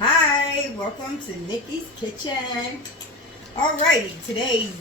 Hi, welcome to Nikki's Kitchen. Alrighty, today's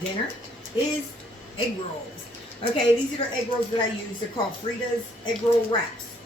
dinner is egg rolls. Okay, these are the egg rolls that I use. They're called Frida's egg roll wraps.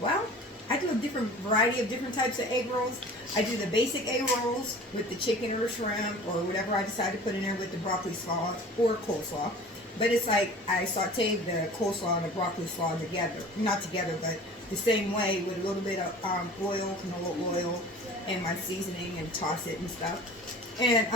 Well, I do a different variety of different types of egg rolls. I do the basic egg rolls with the chicken or shrimp or whatever I decide to put in there with the broccoli slaw or coleslaw. But it's like I saute the coleslaw and the broccoli slaw together. Not together, but the same way with a little bit of oil, canola oil, and my seasoning and toss it and stuff. And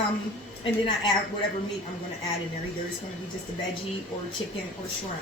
then I add whatever meat I'm going to add in there. Either it's going to be just a veggie or chicken or shrimp.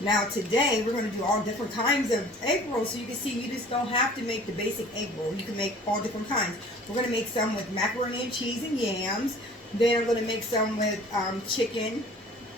Now today we're going to do all different kinds of egg rolls, so you can see you just don't have to make the basic egg roll. You can make all different kinds. We're going to make some with macaroni and cheese and yams. Then I'm going to make some with chicken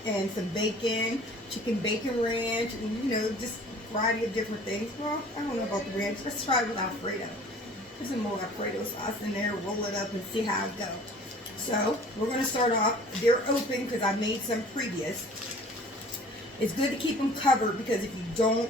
and some bacon, chicken bacon ranch, and just a variety of different things. Well, I don't know about the ranch. Let's try it with Alfredo. Put some more Alfredo sauce in there, roll it up, and see how it goes. So we're going to start off. They're open because I made some previous. It's good to keep them covered because if you don't,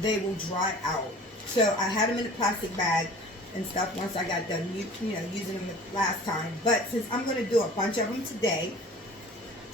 they will dry out. So I had them in a plastic bag and stuff once I got done using them the last time. But since I'm going to do a bunch of them today,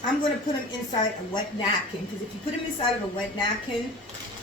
I'm going to put them inside a wet napkin, because if you put them inside of a wet napkin,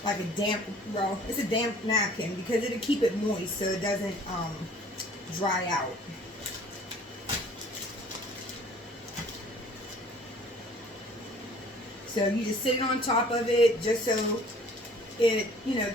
like it's a damp napkin, because it'll keep it moist so it doesn't dry out. So you just sit it on top of it just so it,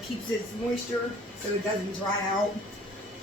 keeps its moisture so it doesn't dry out.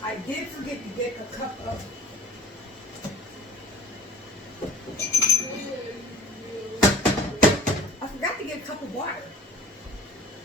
I did forget to get a cup of a cup of water.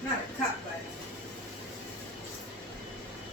Not a cup, but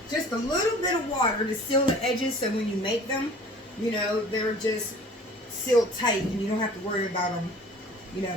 just a little bit of water to seal the edges so when you make them, they're just sealed tight and you don't have to worry about them,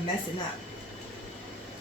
messing up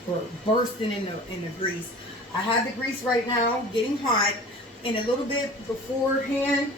or bursting in the grease. I have the grease right now getting hot, and a little bit beforehand,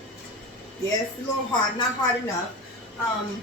yes, a little hot, not hot enough. I'm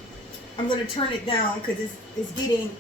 going to turn it down because it's getting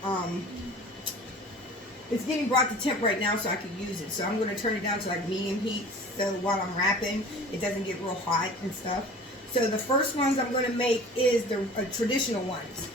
brought to temp right now so I can use it. So I'm going to turn it down to like medium heat so while I'm wrapping it doesn't get real hot and stuff. So the first ones I'm going to make is the traditional ones.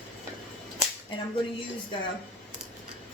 And I'm going to use the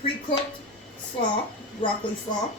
pre-cooked slaw, broccoli slaw.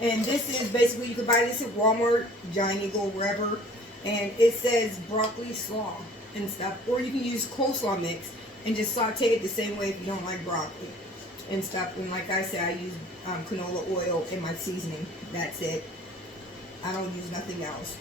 And this is basically, you can buy this at Walmart, Giant Eagle, wherever. And it says broccoli slaw and stuff. Or you can use coleslaw mix and just saute it the same way if you don't like broccoli and stuff. And like I said, I use canola oil in my seasoning. That's it. I don't use nothing else.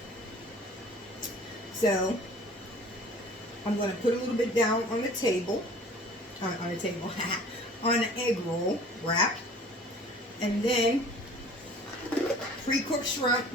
So I'm going to put a little bit down on the table, on an egg roll wrap, and then pre-cooked shrimp.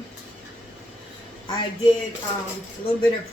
I did a little bit of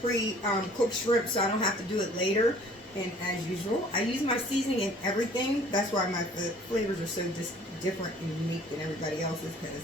pre-cooked shrimp so I don't have to do it later. And as usual, I use my seasoning in everything. That's why my flavors are so just different and unique than everybody else's, because,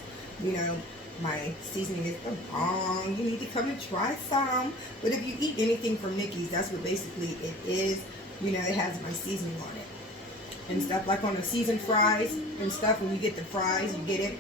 my seasoning is the bomb. You need to come and try some. But if you eat anything from Nikki's, that's what basically it is. It has my seasoning on it. And stuff like on the seasoned fries and stuff, when you get the fries, you get it.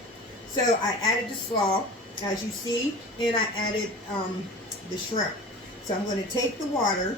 So I added the slaw, as you see, and I added the shrimp. So I'm going to take the water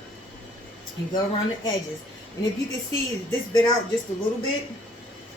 and go around the edges. And if you can see, this bit out just a little bit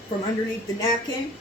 from underneath the napkin,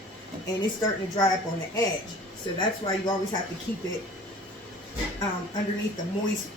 and it's starting to dry up on the edge. So that's why you always have to keep it underneath the moist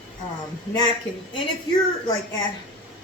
napkin. And if you're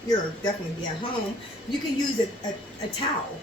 you're definitely at home, you can use a towel,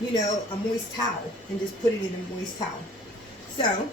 a moist towel, and just put it in a moist towel. So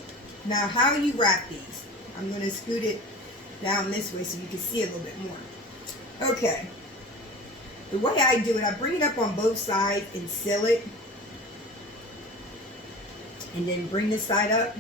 now how do you wrap these? I'm going to scoot it down this way so you can see a little bit more. Okay, the way I do it, I bring it up on both sides and seal it, and then bring this side up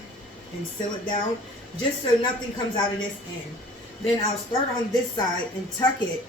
and seal it down, just so nothing comes out of this end. Then I'll start on this side and tuck it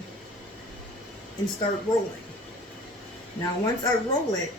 and start rolling. Now once I roll it,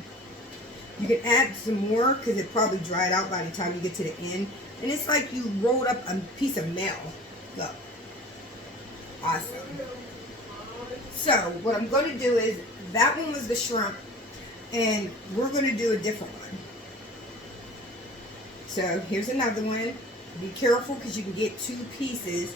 you can add some more because it probably dried out by the time you get to the end, and it's like you rolled up a piece of mail. Look, awesome. So what I'm going to do is, that one was the shrimp, and we're going to do a different one. So here's another one. Be careful because you can get 2 pieces.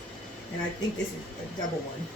And I think this is a double one.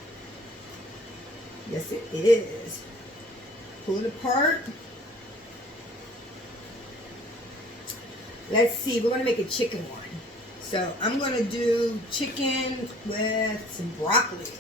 Yes, it is. Pull it apart. Let's see. We're going to make a chicken one. So I'm going to do chicken with some broccoli.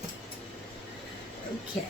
Okay.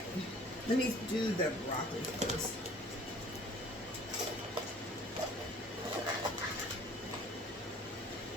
Let me do the broccoli first.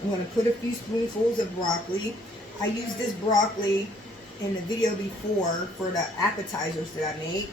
I'm going to put a few spoonfuls of broccoli. I used this broccoli in the video before for the appetizers that I made.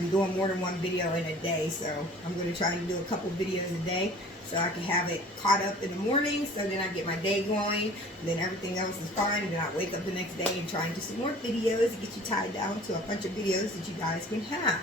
I'm doing more than one video in a day, so I'm going to try and do a couple videos a day so I can have it caught up in the morning, so then I get my day going, and then everything else is fine, and then I wake up the next day and try and do some more videos and get you tied down to a bunch of videos that you guys can have.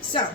So,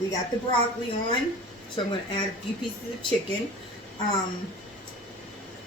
we got the broccoli on, so I'm going to add a few pieces of chicken. I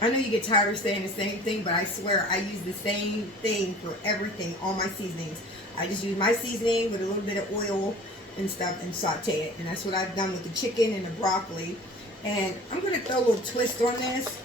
know you get tired of saying the same thing, but I swear I use the same thing for everything, all my seasonings. I just use my seasoning with a little bit of oil and stuff and saute it. And that's what I've done with the chicken and the broccoli. And I'm going to throw a little twist on this.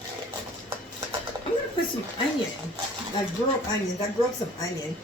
I'm going to put some onion, like grilled onions. I grilled some onion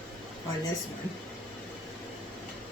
on this one.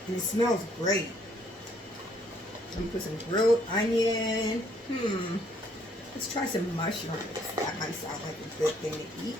And it smells great. I'm going to put some grilled onion. Let's try some mushrooms. That might sound like a good thing to eat.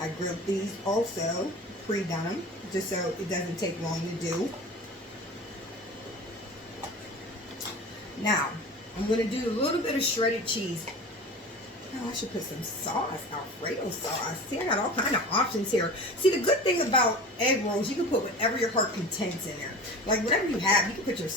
I grilled these also, pre-done them, just so it doesn't take long to do. Now, I'm going to do a little bit of shredded cheese. Oh, I should put some sauce, Alfredo sauce. See, I got all kind of options here. See, the good thing about egg rolls, you can put whatever your heart contents in there. Like, whatever you have, you can put your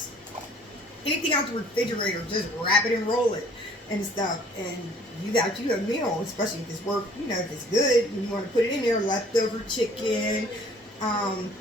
anything out the refrigerator, just wrap it and roll it and stuff, and you got you a meal, especially if it's if it's good, and you want to put it in there, leftover chicken,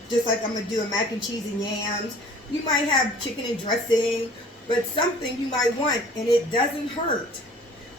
just like I'm going to do a mac and cheese and yams. You might have chicken and dressing, but something you might want, and it doesn't hurt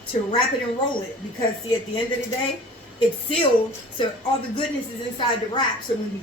to wrap it and roll it, because see, at the end of the day, it's sealed, so all the goodness is inside the wrap, so when you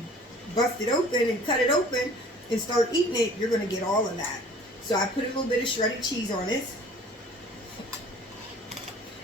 bust it open and cut it open and start eating it, you're going to get all of that. So I put a little bit of shredded cheese on it.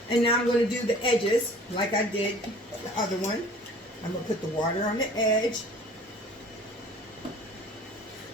And now I'm going to do the edges like I did the other one. I'm going to put the water on the edge.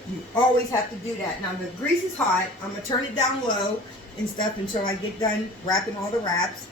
You always have to do that. Now the grease is hot. I'm going to turn it down low and stuff until I get done wrapping all the wraps.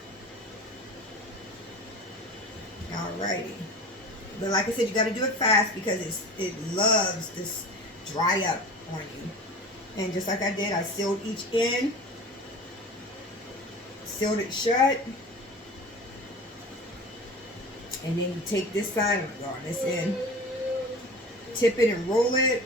Alrighty. But like I said, you got to do it fast because it loves this dry up on you. And just like I did, I sealed each end. Sealed it shut. And then you take this side, I'm going to go on this end. Tip it and roll it.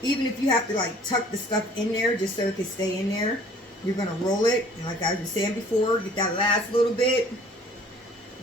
Even if you have to like tuck the stuff in there just so it can stay in there, you're going to roll it. And like I was saying before, get that last little bit.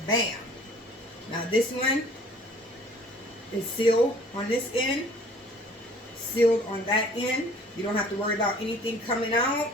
Bam. Now this one is sealed on this end. Sealed on that end. You don't have to worry about anything coming out.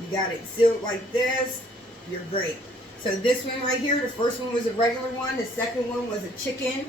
You got it sealed like this. You're great. So this one right here, the first one was a regular one. The second one was a chicken,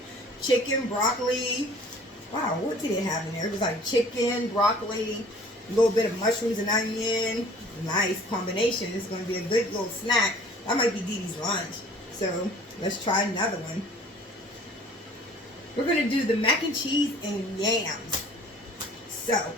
broccoli. Wow, what did it have in there? It was like chicken, broccoli, a little bit of mushrooms and onion. Nice combination. It's going to be a good little snack. That might be Dee Dee's lunch. So let's try another one. We're going to do the mac and cheese and yams. So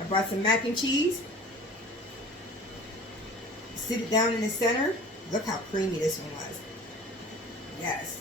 I brought some mac and cheese. Sit it down in the center. Look how creamy this one was. Yes.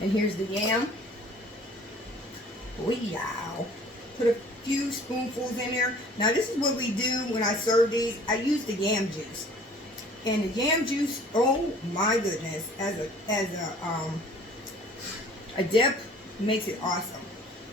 And here's the yam. Wow. Put a few spoonfuls in there. Now this is what we do when I serve these. I use the yam juice. And the yam juice, oh my goodness, as a dip, makes it awesome.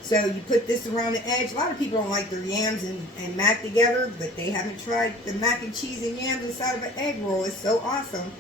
So you put this around the edge. A lot of people don't like their yams and mac together, but they haven't tried the mac and cheese and yams inside of an egg roll. It's so awesome.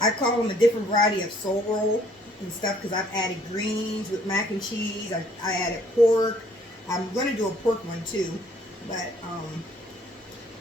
I call them a different variety of soul roll and stuff because I've added greens with mac and cheese. I added pork. I'm going to do a pork one too, but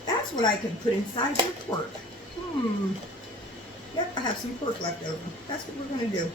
that's what I can put inside your pork. Yep, I have some pork left over. That's what we're going to do.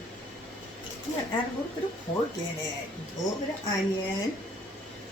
I'm going to add a little bit of pork in it. A little bit of onion.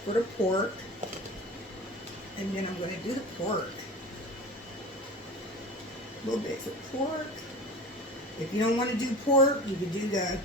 for the pork. And then I'm going to do the pork. Little bits of pork. If you don't want to do pork, you can do the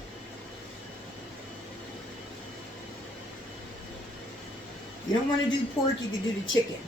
you don't want to do pork, you can do the chicken.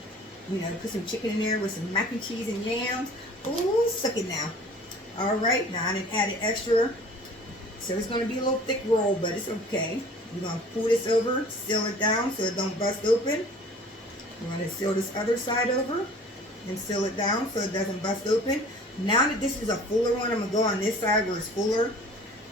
You know, put some chicken in there with some mac and cheese and yams. Ooh, suck it now. Alright, now I didn't add it extra. So it's going to be a little thick roll, but it's okay. We're going to pull this over, seal it down so it don't bust open. We're going to seal this other side over and seal it down so it doesn't bust open. Now that this is a fuller one, I'm going to go on this side where it's fuller.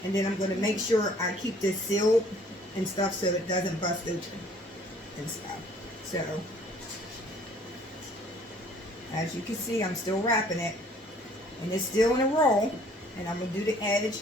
And then I'm going to make sure I keep this sealed and stuff so it doesn't bust open and stuff. So, as you can see, I'm still wrapping it. And it's still in a roll. And I'm going to do the edge.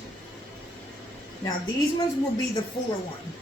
Now, these ones will be the fuller one.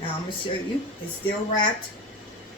Now, I'm going to show you. It's still wrapped,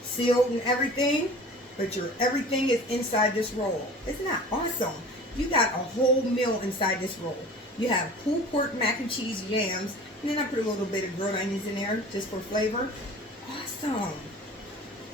sealed and everything. But everything is inside this roll. Isn't that awesome? You got a whole meal inside this roll. You have pulled pork, mac and cheese, yams. And then I put a little bit of grilled onions in there just for flavor. Awesome.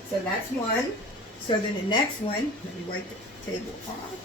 So that's one. So then the next one, let me wipe the table off.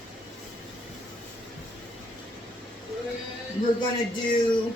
We're going to do,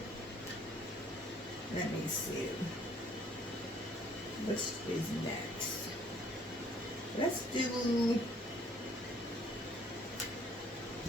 let me see, which is next? Let's do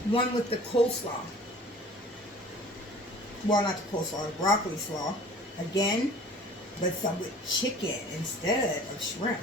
one with the coleslaw. Well, not the coleslaw, the broccoli slaw. Again, but some with chicken instead of shrimp.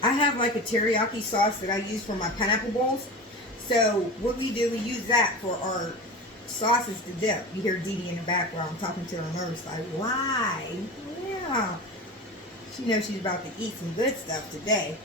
I have like a teriyaki sauce that I use for my pineapple bowls. So what we do, we use that for our sauces to dip. You hear Dee Dee in the background talking to her nurse like, why? Yeah. She knows she's about to eat some good stuff today.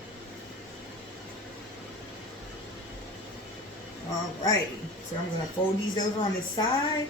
Alrighty. So I'm going to fold these over on this side.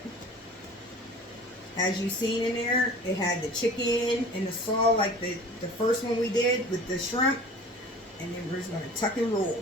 As you've seen in there, it had the chicken and the slaw like the first one we did with the shrimp. And then we're just going to tuck and roll.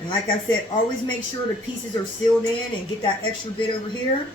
And like I said, always make sure the pieces are sealed in and get that extra bit over here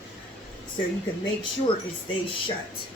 so you can make sure it stays shut.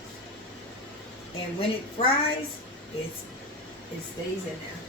And when it fries, it stays in there.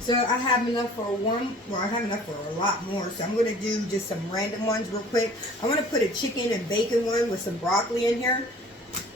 So I have enough for one, well I have enough for a lot more. So I'm going to do just some random ones real quick. I want to put a chicken and bacon one with some broccoli in here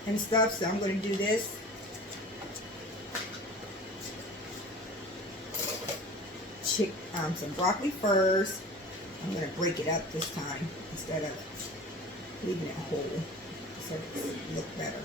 and stuff. So I'm going to do this. Some broccoli first. I'm going to break it up this time instead of leaving it whole so it look better.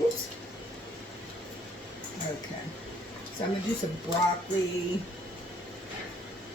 Oops. Okay. So I'm going to do some broccoli.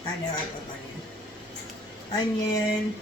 I know I love onion. Onion.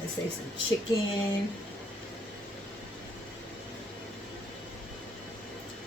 Let's say some chicken.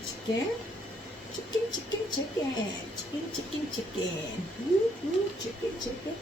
Chicken. Chicken. Woo, woo, chicken.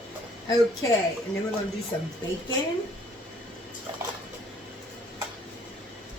Okay, and then we're going to do some bacon.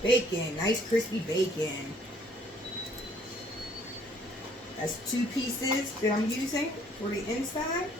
Bacon, nice crispy bacon. That's 2 pieces that I'm using for the inside.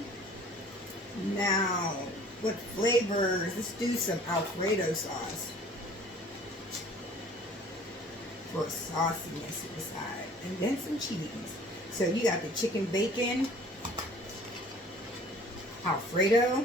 Now, what flavors? Let's do some Alfredo sauce for sauciness to the side. And then some cheese. So you got the chicken bacon, Alfredo,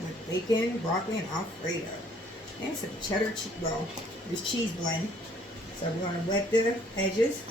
with bacon, broccoli, and Alfredo. And some cheddar cheese, well, this cheese blend. So we're going to wet the edges.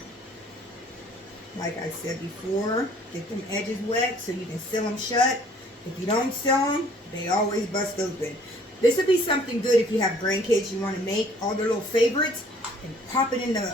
Like I said before, get them edges wet so you can seal them shut. If you don't seal them, they always bust open. This would be something good if you have grandkids, you want to make all their little favorites and pop it in the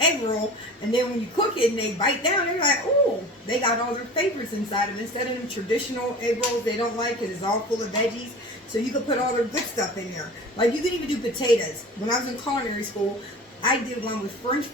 egg roll, and then when you cook it and they bite down, they're like, oh, they got all their favorites inside of them. Instead of them traditional egg rolls they don't like because it's all full of veggies. So you can put all their good stuff in there. Like you can even do potatoes. When I was in culinary school, I did one with French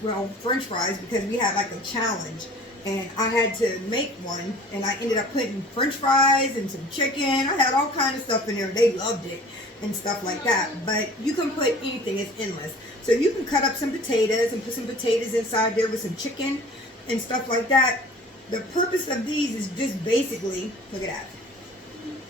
fries because we had like a challenge. And I had to make one, and I ended up putting French fries and some chicken. I had all kinds of stuff in there. They loved it. and stuff like that. But you can put anything, it's endless. So you can cut up some potatoes and put some potatoes inside there with some chicken and stuff like that. The purpose of these is just basically, look at that,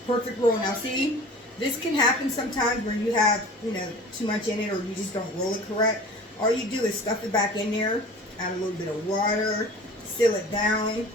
perfect roll. Now see, this can happen sometimes when you have, you know, too much in it or you just don't roll it correct. All you do is stuff it back in there, add a little bit of water, seal it down.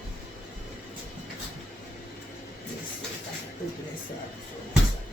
Let's see if I can open this up.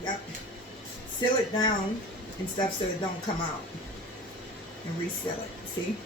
Yep. Seal it down and stuff so it don't come out. And reseal it, see?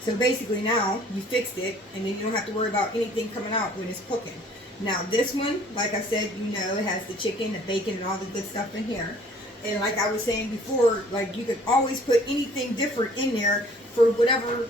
So basically now you fixed it and then you don't have to worry about anything coming out when it's cooking. Now this one, like I said, you know, it has the chicken, the bacon, and all the good stuff in here. And like I was saying before, like you can always put anything different in there for whoever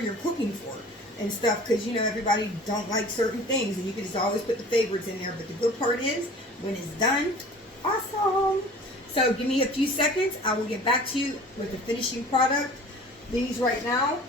you're cooking for and stuff, because you know everybody don't like certain things, and you can just always put the favorites in there. But the good part is when it's done, awesome. So give me a few seconds, I will get back to you with the finishing product. These right now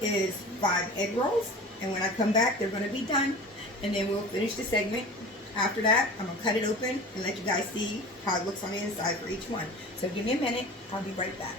is 5 egg rolls, and when I come back they're going to be done, and then we'll finish the segment. After that, I'm going to cut it open and let you guys see how it looks on the inside for each one. So give me a minute, I'll be right back.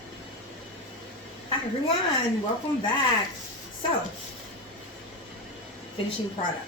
Hi everyone, welcome back. So, finishing product.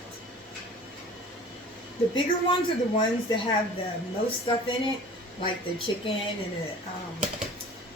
The bigger ones are the ones that have the most stuff in it, like the chicken and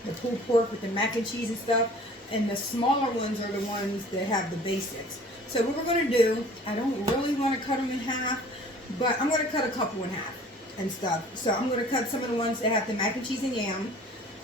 the pulled pork with the mac and cheese and stuff. And the smaller ones are the ones that have the basics. So what we're going to do, I don't really want to cut them in half, but I'm going to cut a couple in half and stuff. So I'm going to cut some of the ones that have the mac and cheese and yam,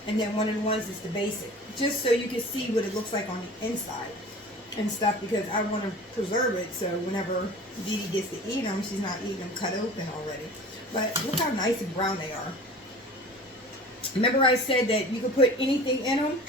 and then one of the ones that's the basic, just so you can see what it looks like on the inside and stuff, because I want to preserve it so whenever Dee Dee gets to eat them, she's not eating them cut open already. But look how nice and brown they are. Remember I said that you could put anything in them?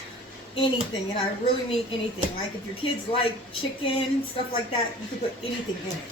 Anything, and I really mean anything. Like if your kids like chicken, stuff like that, you can put anything in it.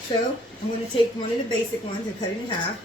So I'm going to take one of the basic ones and cut it in half.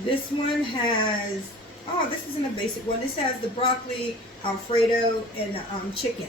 This one has, oh, this isn't a basic one. This has the broccoli, Alfredo, and the chicken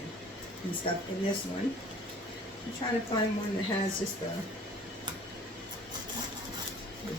and stuff in this one. I'm trying to find one that has just the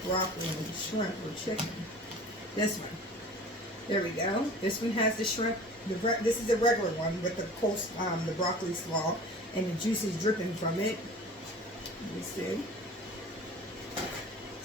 broccoli and the shrimp or chicken. This one. There we go. This one has the shrimp. This is a regular one with the broccoli slaw and the juice is dripping from it. Let me see.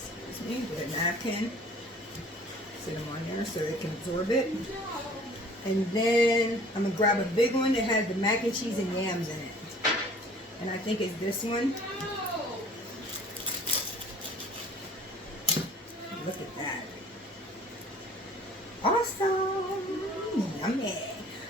Excuse me. With a napkin. Sit them on there so it can absorb it. And then I'm going to grab a big one that has the mac and cheese and yams in it. And I think it's this one. Look at that. Awesome. Yummy.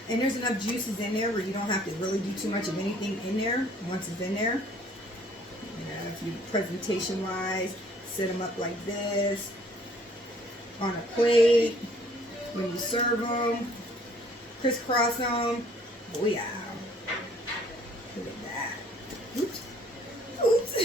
And there's enough juices in there where you don't have to really do too much of anything in there once it's in there. You know, if you presentation wise, set them up like this on a plate. When you serve them, crisscross them. Oh yeah. Look at that. Oops. Oops.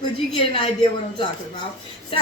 But you get an idea what I'm talking about. So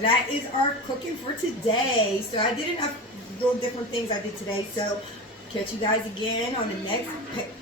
that is our cooking for today. So I did enough little different things I did today. So catch you guys again on the next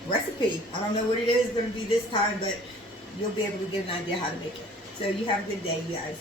recipe. I don't know what it is going to be this time, but you'll be able to get an idea how to make it. So you have a good day, you guys.